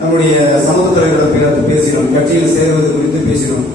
நம்முடைய சமூக தலைவர்களை பேசினோம், கட்சியில் சேருவது குறித்து பேசினோம்.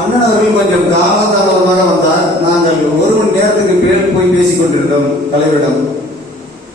அண்ணன் அவர்கள் கொஞ்சம் காலதாமதமாக வந்தார். நாங்கள் 1 மணி நேரத்துக்கு மேல் போய் பேசிக் கொண்டிருந்தோம் தலைவரிடம்.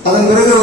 அதன் பிறகு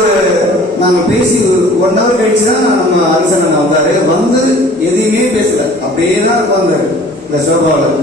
நாங்கள் பேசி 1 ஹவர் கழிச்சு தான் நம்ம அரசன் வந்தாரு. வந்து எதையுமே பேசல, அப்படியே தான் உட்கார்ந்தாரு இந்த சோபாவில்.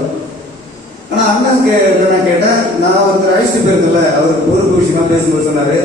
ஆனா அண்ணன் நான் கேட்டேன், நான் ஒருத்தர் அழைச்சிட்டு போயிருந்தல, அவருக்கு பொறுப்பு விஷயமா பேசும்போது சொன்னாரு,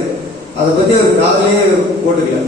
அதை பத்தி அவர் காதலையே போட்டுக்கல.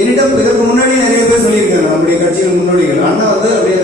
என்னிடம் இதற்கு முன்னாடி நிறைய பேர் சொல்லியிருக்காங்க, நம்முடைய கட்சியின் முன்னோடிகள். அண்ணா அப்படியே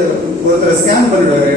ஒருத்தரை ஸ்கேன் பண்ணிடுவாரு,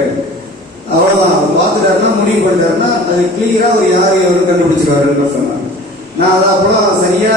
அவ்வளவுதான் பார்த்துட்டாருன்னா முடிவு பண்ணிட்டாருன்னா அது கிளியரா ஒரு யாரையும் அவர் கண்டுபிடிச்சிருவாருன்னு சொன்னாங்க. நான் அதை அப்புறம் சரியா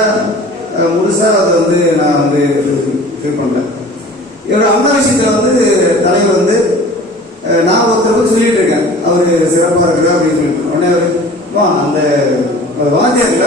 முழுசா அதை நான் ஃபீல் பண்ணேன். இவரோட அண்ணா விஷயத்துல தலைவர் நான் ஒருத்தர் பத்தி சொல்லிட்டு இருக்கேன், அவரு சிறப்பா இருக்கு அப்படின்னு சொல்லிட்டு உடனே அந்த வாத்தியார்ல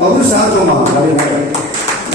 அவரும் ஷார்க்குமா அப்படின்னு.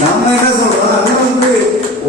நம்ம என்ன சொல்றோம், அண்ணன்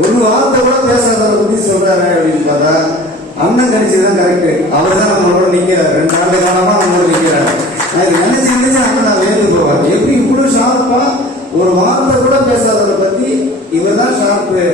ஒரு வார்த்தை கூட பேசாத பத்தி சொல்றாரு அப்படின்னு பார்த்தா அண்ணன் கணிச்சதுதான் கரெக்ட். அவர் தான் நம்மளோட நிக்கிறார், 2 ஆண்டு காலமா நம்மளோட நிக்கிறாரு. நான் நினைச்சு அண்ணன் நான் வேந்து போவார். எப்படி இவ்வளவு ஷார்ப்பா ஒரு வார்த்தை கூட பேசாததை பத்தி இவர் தான் ஷார்ப்பு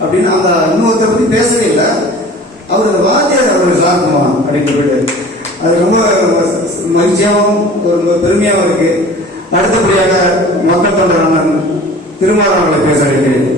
அப்படின்னு அந்த இன்னொருத்தரை பத்தி பேசவே இல்லை. அவர் அந்த வாத்தியார் அவருக்கு ஷார்க்குமா அப்படின்னு சொல்லிட்டு அது ரொம்ப மகிழ்ச்சியாகவும் ஒரு பெருமையாகவும் இருக்கு. அடுத்தபடியாக மக்கள் தொண்டர் அண்ணன் திருமாவளவன் அவர்களை பேச வைக்கிறேன்.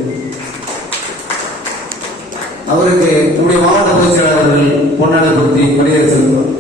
அவருக்கு நம்முடைய மாவட்ட பொதுச் செயலாளர்கள் பொன்னாடை பொருத்தி மரியாதை செலுத்துவார்.